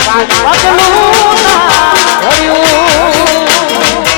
પાછું પગલું ના ભર્યું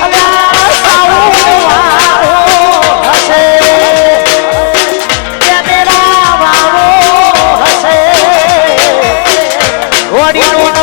અલ્યા સાવવારો હશે કે મેરા વારો હશે ઘોડીનું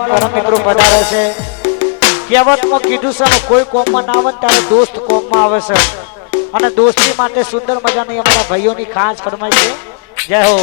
પરમ મિત્રો પધારે છે કહેવતમાં કીધું છે કોઈ કોમમાં ના આવે ત્યારે દોસ્ત કોમમાં આવે છે અને દોસ્તી માટે સુંદર મજાની અમારા ભાઈઓની ખાસ ફરમાઈ છે જય હો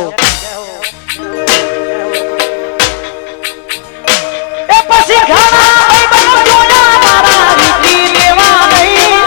એ પછી ઘણા ભાઈ જોયા મારા રીતિ લેવા નહીં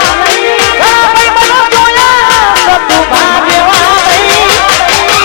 ઘણા ભાઈ જોયા સતુ ભાગેવા નહીં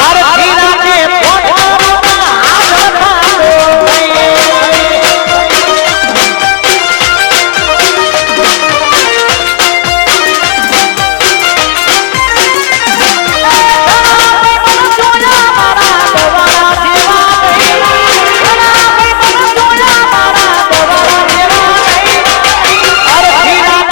અરે ધીરા કે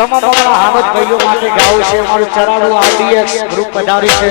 તમામ અમારા હાવજ ભાઈઓ માટે ગાવું છે અમારું ચરાડું આરડીએક્સ ગ્રુપ પધારી છે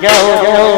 જય હો જય હો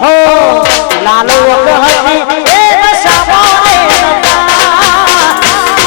હો લાલો વખતી એ નશામાં રે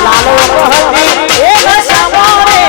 લાલો વખતી એ નશામાં રે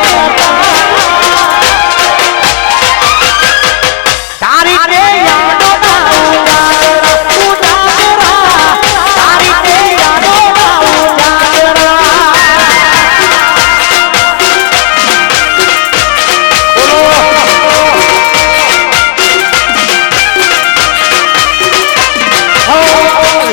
તારી તે યાદો ના ઉજાગરા તારી તે યાદો ના ઉજાગરા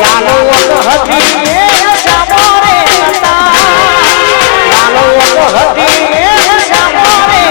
લાલો વખતી એ નશામાં રે લાલો વખતી એ નશામાં રે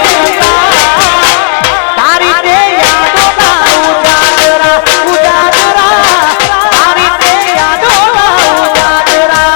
તારી તે યાદો ના ઉજાગરા ઉજાગરા તારી તે યાદો ના ઉજાગરા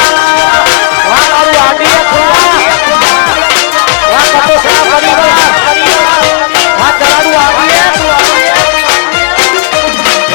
વાહ મારું આદિય ખુલ્લા વાહ કપોસના પરિવાર વાહ ચરાડું આદિય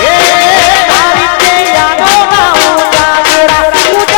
એ તારી તે યાદો ના ઉજાગરા ઉજાગરા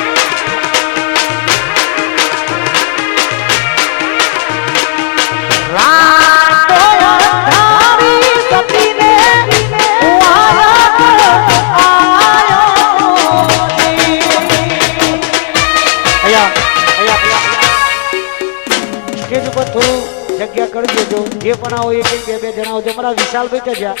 થોડું જગ્યા કરી દેજો જે પણ આવો એક બે બે જણા આવજો મારા વિશાલભાઈ તો જ્યાં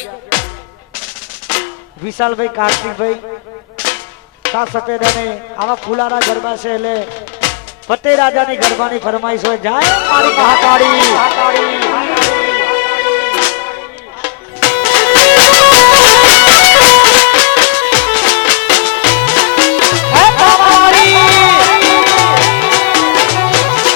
વિશાલભાઈ કાર્તિકભાઈ સાત સફેદાને આવા ફૂલારા ગરબા છે એટલે ફતેહ રાજાની ગરબાની ફરમાઈશ હોય જાય મારી મહાકાળી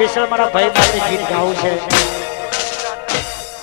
સ્પેશિયલ મારા ભાઈ માટે ગીત ગાવું છે,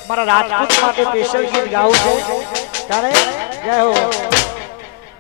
મારા રાજપૂત માટે સ્પેશિયલ ગીત ગાવું છે. તારે જય હો.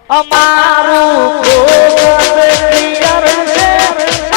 અમારું ફોકસ ક્લિયર છે,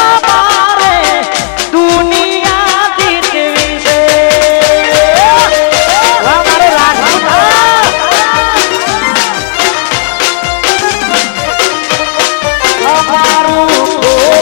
અમારે દુનિયા જીતવી છે. અમારે રાજપૂત અમારું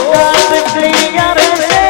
ફોકસ ક્લિયર છે,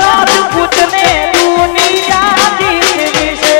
રાજપૂતને દુનિયા જીતવી છે.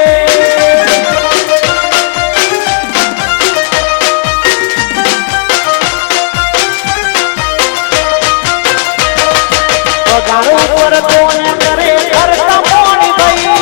પગાર ઉપર કોને કરે ખર્ચા મોણી ભાઈ,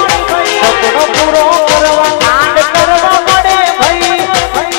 સપનો પૂરો કરવા કાંડ કરવા પડે ભાઈ.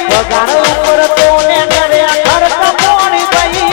પગાર ઉપર કોને કરે ખર્ચા મોણી ભાઈ,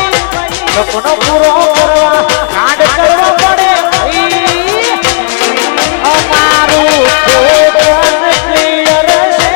સપનો પૂરો કરવા કાંડ કરવા પડે ભાઈ. અમારું ફોકસ ક્લિયર છે,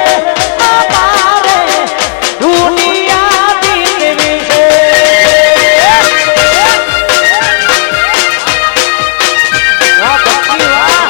અમારે દુનિયા જીતવી છે. વાહ ભક્તિ વાહ.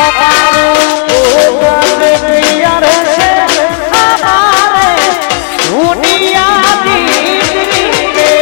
અમારું ફોકસ ક્લિયર છે, અમારે દુનિયા જીતવી છે.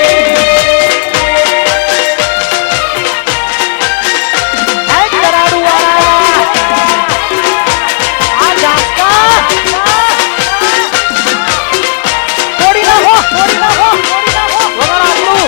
હે કરાડુઆ આ જાસ્કા તોડી નાખો વગર આટલું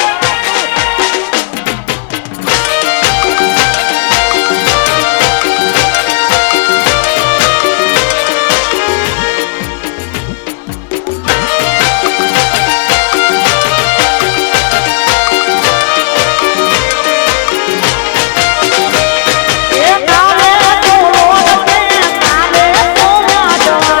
એ નાલે તોલો કે નાલે તોલા જવા,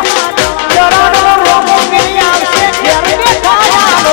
ચરણનો રોમો ગિરી આવશે ઘેર બેઠાયાનો.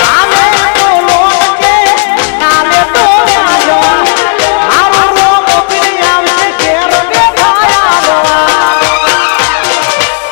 નાલે તોલો કે નાલે તોલા જવા, મારો રોમો ગિરી આવશે ઘેર બેઠાયાનો.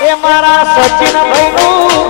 એ મારા સચિન ભાઈનું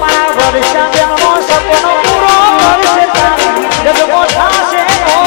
મારા વર્ષા બેનનો સપનો પૂરો કરશે તારી જગમો થાશે ઓ.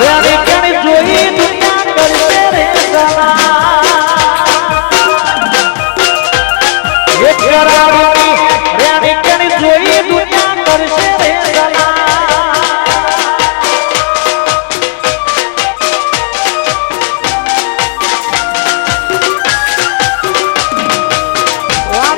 રેણી કેણી જોઈ દુનિયા કરશે રે સલામ. એક કરાવની રેણી કેણી જોઈ દુનિયા કરશે રે સલામ.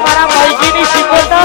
મારા ભાઈજીની શિકોતર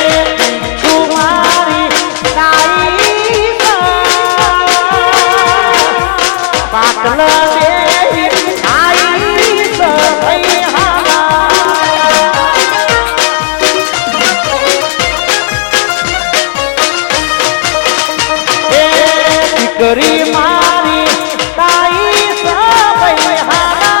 દીકરી મારી તાઈ સબઈ હારા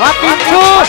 વાપીછું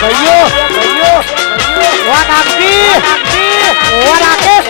ભાઈઓ વા નાગજી વા રાકેશ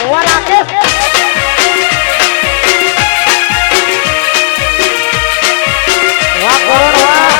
વા કરોડ વા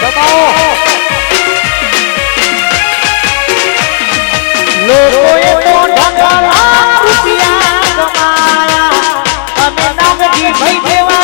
દબાવો લોકોએ તો ઢગલા રૂપિયા કમાયા અમે નાગજી ભાઈ જેવા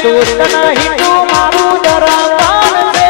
दोस्त नहीं तू मारू दरबान से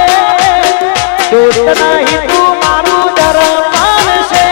दोस्त नहीं तू मारू दरबान से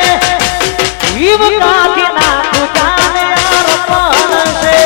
जीव का ना तू जाने यार पान से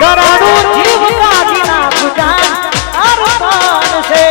करारू जीव का ना तू जाने यार पान से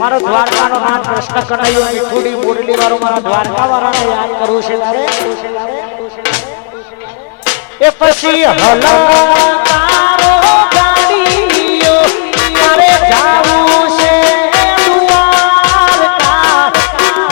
મારો દ્વારકાનો નામ કૃષ્ણ કનૈયો મીઠુડી બોડલી વાળો મારા દ્વારકા વાળાને યાદ કરું છે તારે એ પછી હલકારો ગાડીઓ મારે જાવું છે દ્વારકા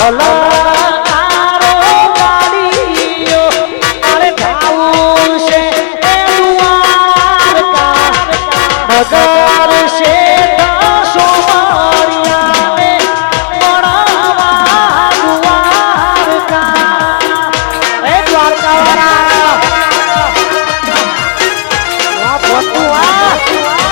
હલકારો ગાડીઓ મારે જાવું છે દ્વારકા નગર છે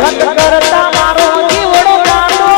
વિહત કરતા મારો જીવડો ગાંડો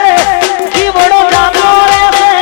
રે જીવડો ગાંડો રે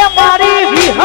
એ મારી વિહત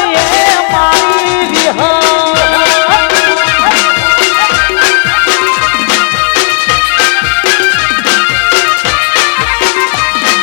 એ મારી વિહત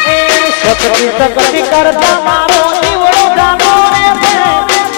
એ સકતી સકતી કરતા મારો જીવડો ગાંડો રે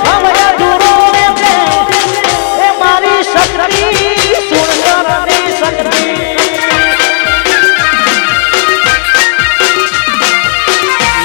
હમણાં દૂરો રે એ મારી શક્તિ સુંદરની શક્તિ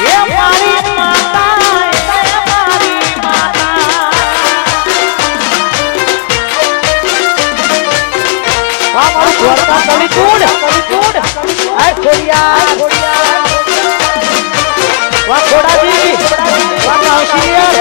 એ મારી માતા એ મારી માતા આ મારું દ્વારકા કલિકુંડ આ ખોડિયા વાહ ખોડાજી વાહ કાશીયર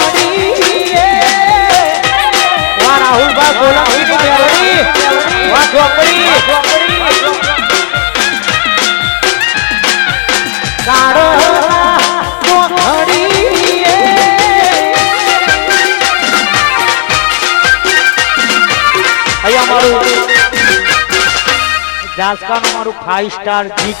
જાસકાનું મારું 5 સ્ટાર ગીત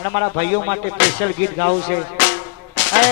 અને મારા ભાઈઓ માટે સ્પેશિયલ ગીત ગાવું છે એ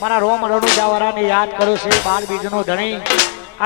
મારા રોમ રણુજાવારાને યાદ કરું છે 12 બીજનો ધણી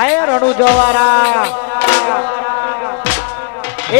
આય રણુજાવારા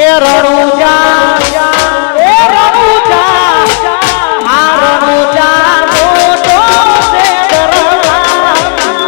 એ રણુજા એ રણુજા આ રણુજા મોટો છે દરબાર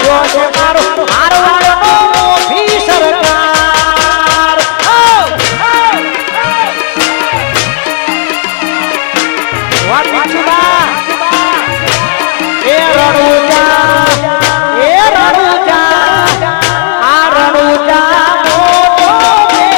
જો છે મારો મારવાડનો મોભી સરકાર વાત વાંચુબા એ રણુજા એ રણુજા આ રણુજા મોટો છે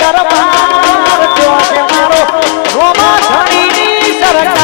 દરબાર જો છે મારો રોમા ધણીની સરકાર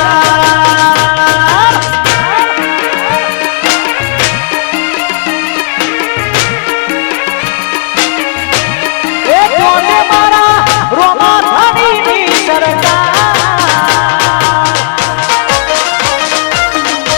એ જો છે મારા રોમા ધણીની સરકાર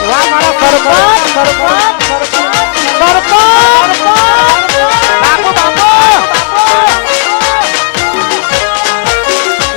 વાહ મારા સરપંચ સરપંચ સરપંચ બાપુ બાપુ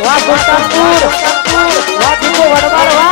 વાહ સુલતાનપુર વાહ દીપો વડવાડ વાહ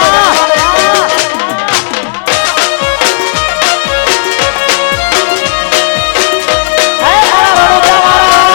હે મારા રણુજાવાળા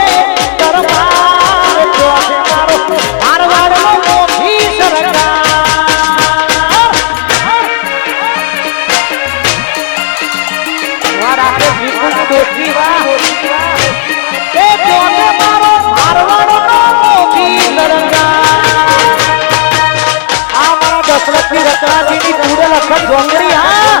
દશરથની રચનાજીની પૂરે લખત જોંગરી હા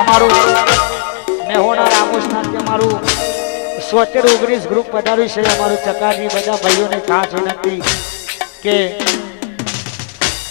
અમારું મેહોણા રામોસનાથ અમારું 19 ગ્રુપ પધાર્યું છે અમારું ચકાજી બધા ભાઈઓને ખાસ વિનંતી કે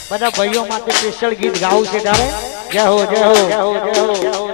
બધા ભાઈઓ માટે સ્પેશિયલ ગીત ગાવું છે તારે જય હો જય હો જય હો જય હો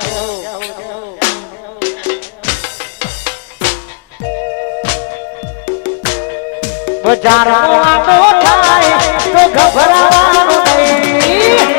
બજારમાં આટો થાય તો ગભરાવાનું નહીં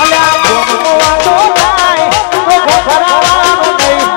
અલ્યા ગોમો આટો થાય તો ગભરાવાનું નહીં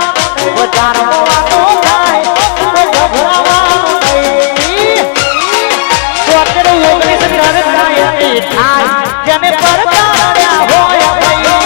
બજારમાં આટો થાય તો ગભરાવાનું નહીં 19 થાય જેને પરતાડ્યા હોય ભાઈ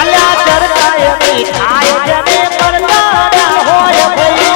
અલ્યા ચરતાય થાય જેને પરતાડ્યા હોય ભાઈ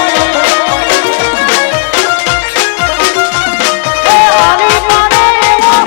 એ આલી પાડે એવા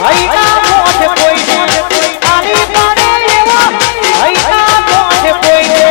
ભાઈના મોઢે કોઈ દે આલી પાડે એવા ભાઈના મોઢે કોઈ દે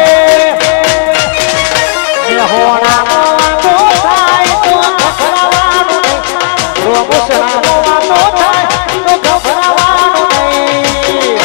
એ હોણાનો વાતો થાય તો ગભરાવાનું નહીં રોમસરાનો વાતો થાય તો ગભરાવાનું નહીં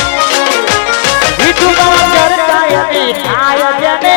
વિધુમાં ચરતાય થાય જેને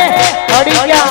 અડી જા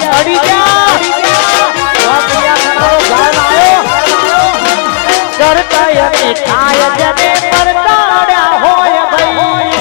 ચરતાય થાય જેને પરતાડ્યા હોય ભાઈ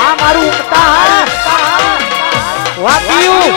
આ મારું ઉગતા વાગ્યું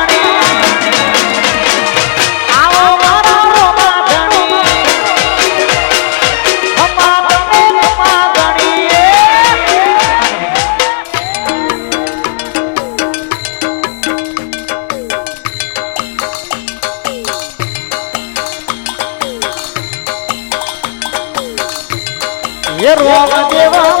ये रोम देवा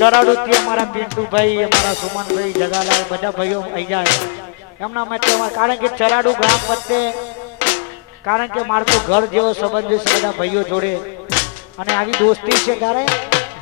ચરાડુથી અમારા પિન્ટુભાઈ અમારા સુમનભાઈ જગાલાલ બધા ભાઈઓ આવી જાય એમના માટે કારણ કે ચરાડુ ગ્રામ વચ્ચે કારણ કે મારું તો ઘર જેવો સંબંધ છે બધા ભાઈઓ જોડે અને આવી દોસ્તી છે ત્યારે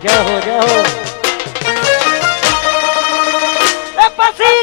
જય હો જય હો પછી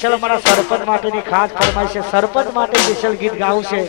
સ્પેશિયલ અમારા સરપંચ માટેની ખાસ ફરમાઈશ છે. સરપંચ માટે સ્પેશિયલ ગીત ગાવું છે.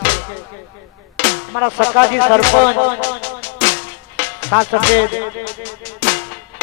અમારા સકાજી સરપંચ સાત સફેદ,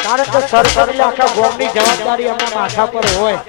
કારણ કે સરપંચ એટલે આખા ગામની જવાબદારી અમારા માથા પર હોય.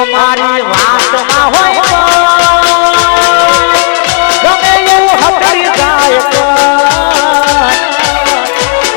અમારી વાતમાં હોય ગમે એવું હકડી જાય,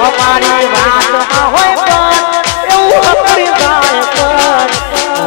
અમારી વાતમાં હોય એવું હકડી જાય,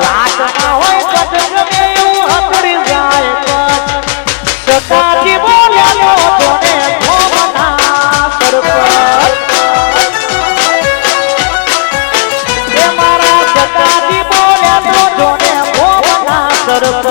વાતમાં હોય ગમે એવું હકડી જાય. સકાજી બોલ્યા તોને ભોમના સરપંચ, એ મારા સકાજી બોલ્યા તોને ભોમના સરપંચ.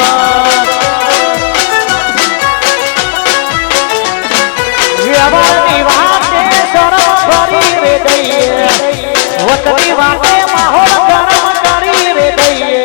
વ્યવહારની વાતે સરળ કરી રે દઈએ, વતની વાતે માહોલ ગરમ કરી રે દઈએ.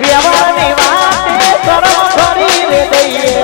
વ્યવહારની વાતે સરળ કરી રે દઈએ,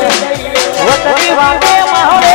વતની વાતે માહોલ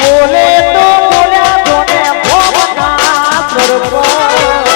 બોલે તો બોલ્યા તોને ભોમના સરપંચ,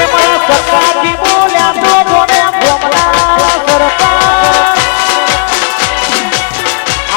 એ મારા સકાજી બોલ્યા તો તોને ભોમના સરપંચ.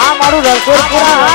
આ મારું રસોડપુરા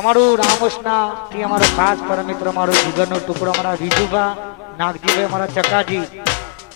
અમારું રામોસના થી અમારો ખાસ પરમ મિત્ર, અમારો જીગરનો ટુકડો, અમારા વિજુભા નાગજીભાઈ, અમારા ચકાજી,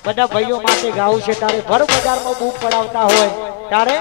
બધા ભાઈઓ માટે ગાવું છે. તારે ભર બજારમાં બૂમ પડાવતા હોય ત્યારે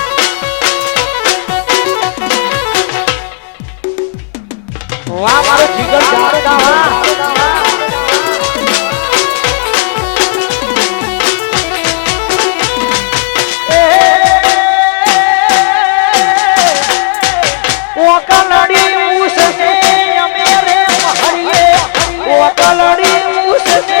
મોકલડી મૂસને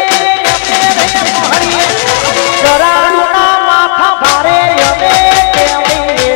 અમે રે મોહરીએ શરાળુના માથા ભારે અમે કેવડીએ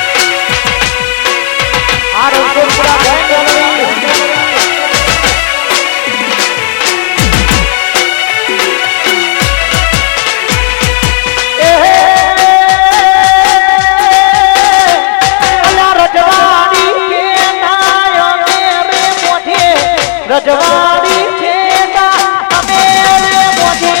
રજવાડી છેડા અમે રે મોઢી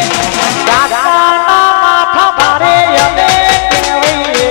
દાદાના માથા ભારે અમે કેવઈએ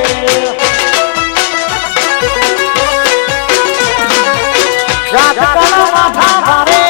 રાધકના માથા ભારે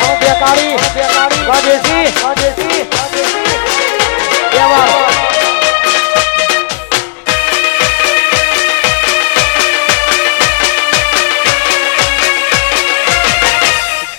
ઓ બેકારી સ્વદેશી દેવા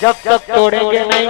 जब तक तोड़ेंगे नहीं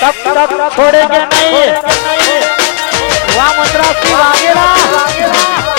तब तक छोड़ेंगे नहीं वहाँ मद्रासी वागेरा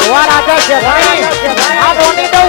वहाँ राजा से भाई आ रोनी दो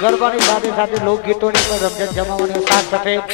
ગરબાની સાથે સાથે લોકગીતોની પણ રમઝટ જમાવવાની સાથ સફેદ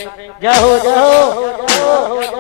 જય હો જય હો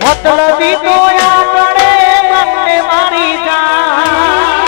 મતલબી તો આપણે મને મારી જા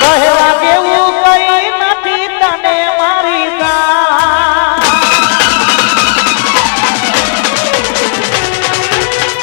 કહેવા કેવું કઈ નથી તને મારી જા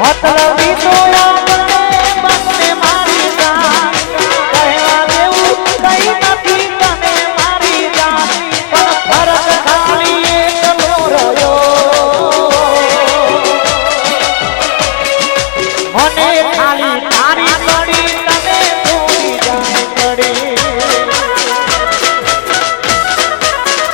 મતલબી તો આપણે મને મારી જા કહેવા કેવું કઈ નથી તને મારી જા પણ ફરક ખાલી એટલો રહ્યો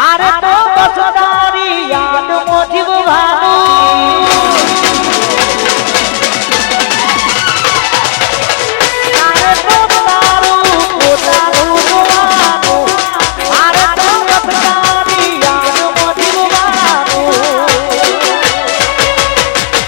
મારે તો બસ તારી યાદમાં જીવવાનું મારે તો તારું પોતાનું જોવાનું મારે તો બસ તારી યાદમાં જીવવાનું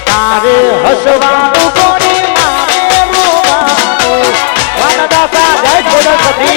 તારે હસવાનું કોની મારે રોવાનું વનદાસા જય ગોરખપતિ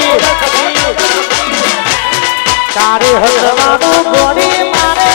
તારે હસવાનું ગોરી મારે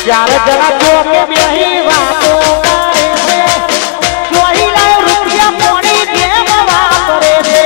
જ્યારે જરા ચોકે બેહી વાતો કરે છે જોઈ લાય રૂપિયા પોણી જેમ વાપરે છે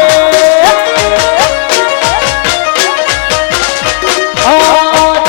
ઓ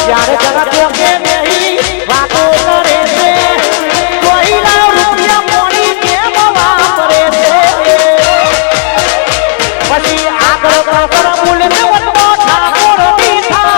જ્યારે જરા ચોકે બેહી વાતો કરે છે જોઈ લાય રૂપિયા પોણી જેમ વાપરે છે પછી આગળ પાછળ બોલે ને વટવો ઠાકોર દીઠા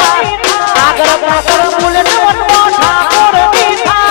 આગળ પાછળ બોલે ને વટવો ઠાકોર દીઠા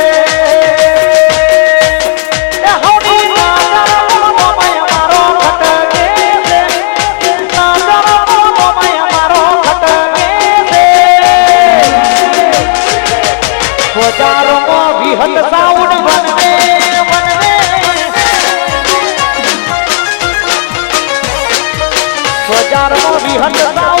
દરબારનો વિહત સાઉ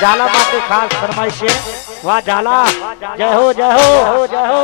ઝાલા માટે ખાસ ફરમાઈશ છે વાહ ઝાલા જય હો જય હો જય હો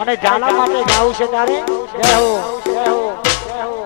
અને ઝાલા માટે ગાવું છે તારે જય હો જય હો જય હો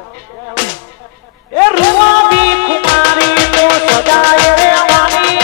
એ રૂવાબી કુમારી તો સદાય રહેવાની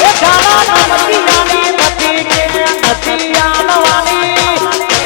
એ ઝાલા નથી આની નથી કે નથી આનવાની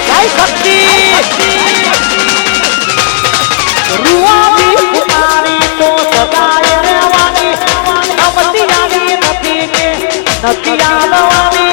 જય શક્તિ રૂવાબી કુમારી તો સદાય રહેવાની નથી આની નથી કે નથી આનવાની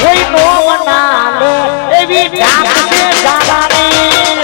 કોઈ નો મના લે એવી ડાક છે ઝાલાની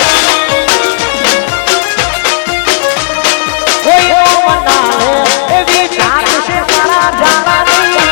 કોઈ નો મના લે એવી ડાક છે મારા ઝાલાની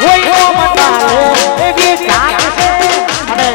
કોઈ નો મના લે એવી ડાક છે અને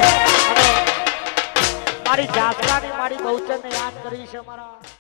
મારી જાતરાની મારી બહુચરને યાદ કરી છે મારા